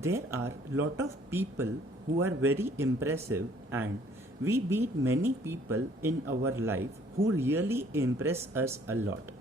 There are lot of people who are very impressive, and we meet many people in our life who really impress us a lot.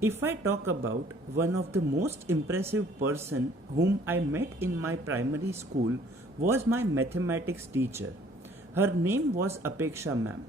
If I talk about one of the most impressive person whom I met in my primary school was my mathematics teacher. Her name was Apeksha ma'am.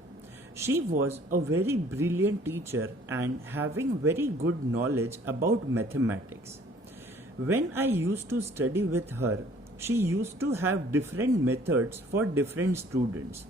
She was a very brilliant teacher and having very good knowledge about mathematics. When I used to study with her, she used to have different methods for different students.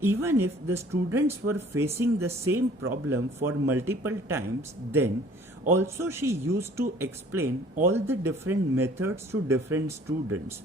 Even if the students were facing the same problem for multiple times, then also she used to explain all the different methods to different students.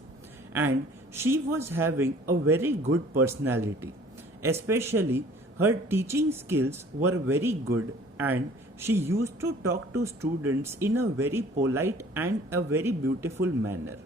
And she was having a very good personality, especially her teaching skills were very good, and she used to talk to students in a very polite and a very beautiful manner.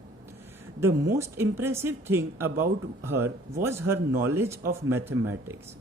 The most impressive thing about her was her knowledge of mathematics.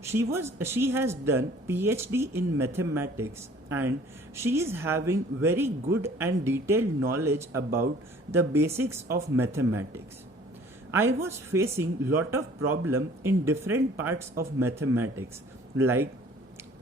She has done PhD in mathematics, and she is having very good and detailed knowledge about the basics of mathematics. I was facing lot of problem in different parts of mathematics like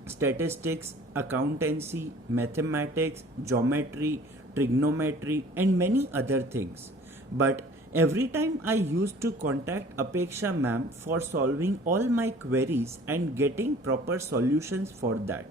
statistics, accountancy, mathematics, geometry, trigonometry, and many other things. But every time I used to contact Apeksha ma'am for solving all my queries and getting proper solutions for that.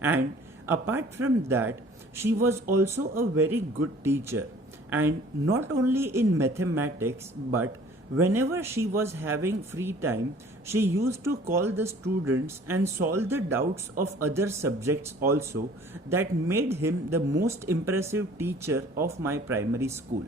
And apart from that, she was also a very good teacher, and not only in mathematics but whenever she was having free time, she used to call the students and solve the doubts of other subjects also. That made him the most impressive teacher of my primary school.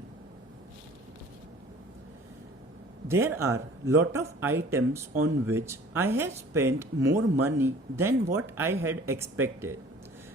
There are lot of items on which I have spent more money than what I had expected.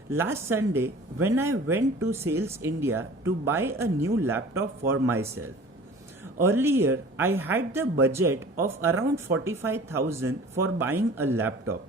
Last Sunday, when I went to Sales India to buy a new laptop for myself, earlier I had the budget of around 45,000 for buying a laptop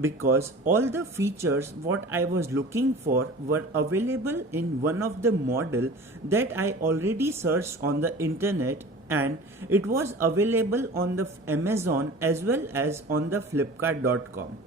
because all the features what I was looking for were available in one of the model that I already searched on the internet, and it was available on the Amazon as well as on the flipkart.com.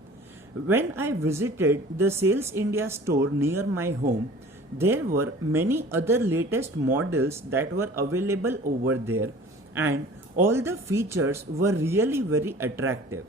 When I visited the Sales India store near my home, there were many other latest models that were available over there, and all the features were really very attractive.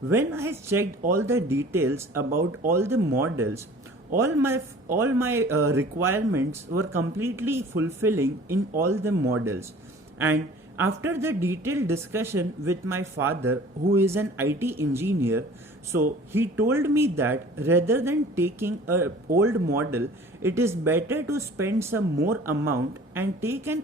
When I checked all the details about all the models, all my requirements were completely fulfilling in all the models. And after the detailed discussion with my father, who is an IT engineer, so he told me that rather than taking a old model, it is better to spend some more amount and take an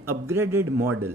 upgraded model.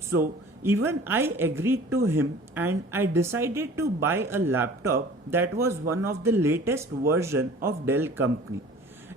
So even I agreed to him, and I decided to buy a laptop that was one of the latest version of Dell company.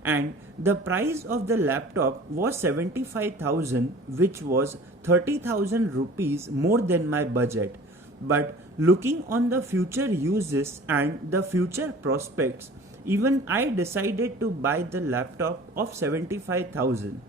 And the price of the laptop was 75,000, which was 30,000 rupees more than my budget. But looking on the future uses and the future prospects, even I decided to buy the laptop of 75,000.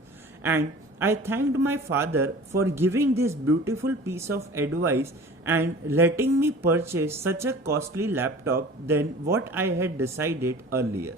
And I thanked my father for giving this beautiful piece of advice and letting me purchase such a costly laptop than what I had decided earlier.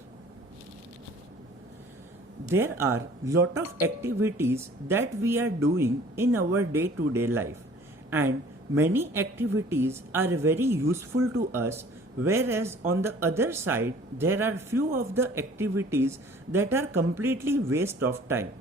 There are lot of activities that we are doing in our day-to-day life, and many activities are very useful to us, whereas on the other side there are few of the activities that are completely waste of time.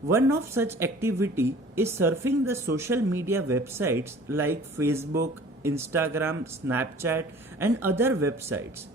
One of such activity is surfing the social media websites like Facebook, Instagram, Snapchat, and other websites.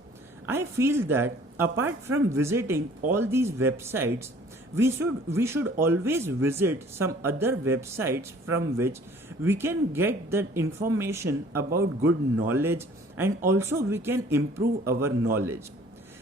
I feel that apart from visiting all these websites, we should always visit some other websites from which we can get the information about good knowledge, and also we can improve our knowledge.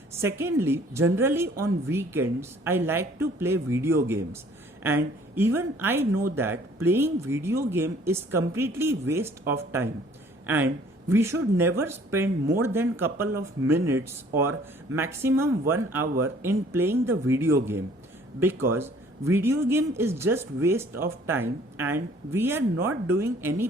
Secondly, generally on weekends I like to play video games, and even I know that playing video game is completely waste of time, and we should never spend more than couple of minutes or maximum 1 hour in playing the video game, because video game is just waste of time and we are not doing any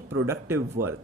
productive work.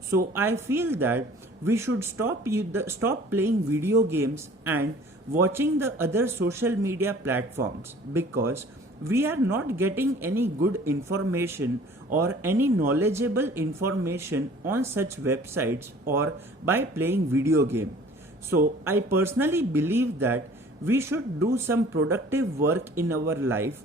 So I feel that we should stop playing video games and watching the other social media platforms, because we are not getting any good information or any knowledgeable information on such websites or by playing video game. So I personally believe that we should do some productive work in our life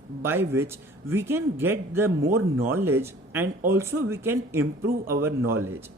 by which we can get the more knowledge and also we can improve our knowledge.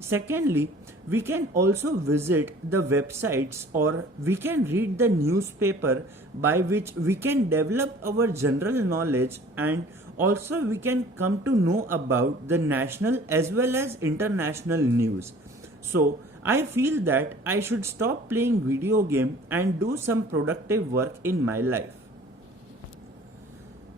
Secondly, we can also visit the websites or we can read the newspaper by which we can develop our general knowledge, and also we can come to know about the national as well as international news. So I feel that I should stop playing video game and do some productive work in my life.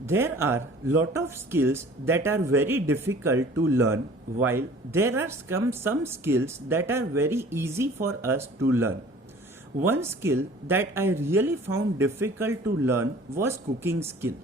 There are lot of skills that are very difficult to learn, while there are some skills that are very easy for us to learn. One skill that I really found difficult to learn was cooking skill.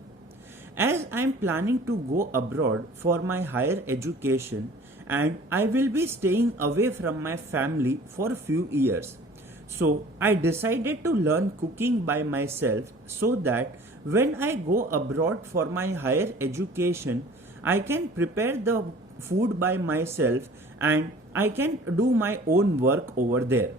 As I am planning to go abroad for my higher education and I will be staying away from my family for a few years. So I decided to learn cooking by myself so that when I go abroad for my higher education, I can prepare the food by myself and I can do my own work over there.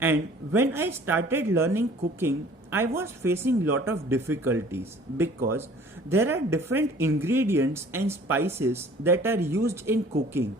And when I started learning cooking, I was facing lot of difficulties because there are different ingredients and spices that are used in cooking.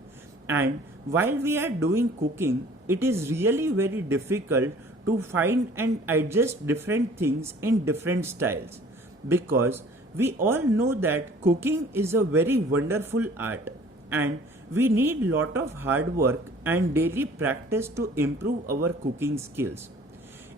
And while we are doing cooking, it is really very difficult to find and adjust different things in different styles, because we all know that cooking is a very wonderful art and we need lot of hard work and daily practice to improve our cooking skills.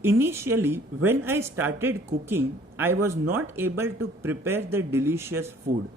Initially, when I started cooking, I was not able to prepare the delicious food.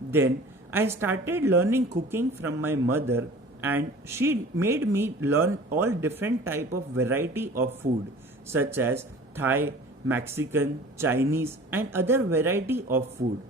Then I started learning cooking from my mother, and she made me learn all different type of variety of food such as Thai, Mexican, Chinese and other variety of food.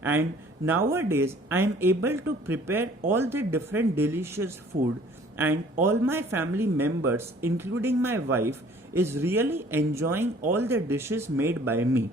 And nowadays I am able to prepare all the different delicious food, and all my family members including my wife is really enjoying all the dishes made by me.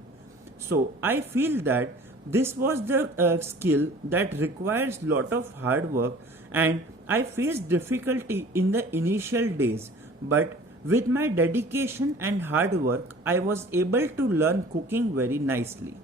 So I feel that this was the skill that requires lot of hard work, and I faced difficulty in the initial days, but with my dedication and hard work I was able to learn cooking very nicely.